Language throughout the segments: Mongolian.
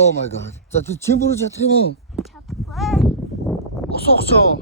Oh my god. За чи чин бүрэж чадах юм уу? Чадахгүй. Ус уухчаа.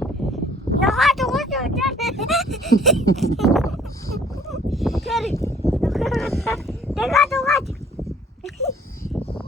Ягаад угаж удаа. Кэри. Ягаад угаж.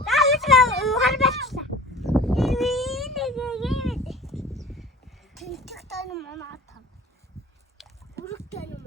Таавч харбачлаа. Тэнтэг тань манатаа. Үрэг тань юм.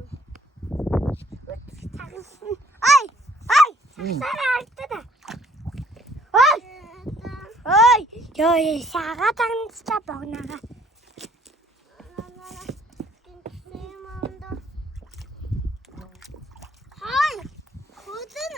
Ай! Ай! Сараа артаа. Ой! Ой! Ёй, сага танцтай богнага. Хай! Хөдөн.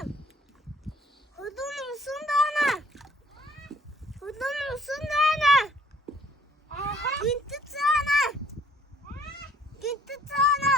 Хөдөн усан даана. Хөдөн усан даана. Гинт цаана. Гинт цаана.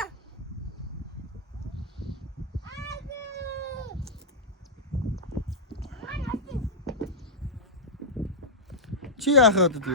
Чи яахад вэ?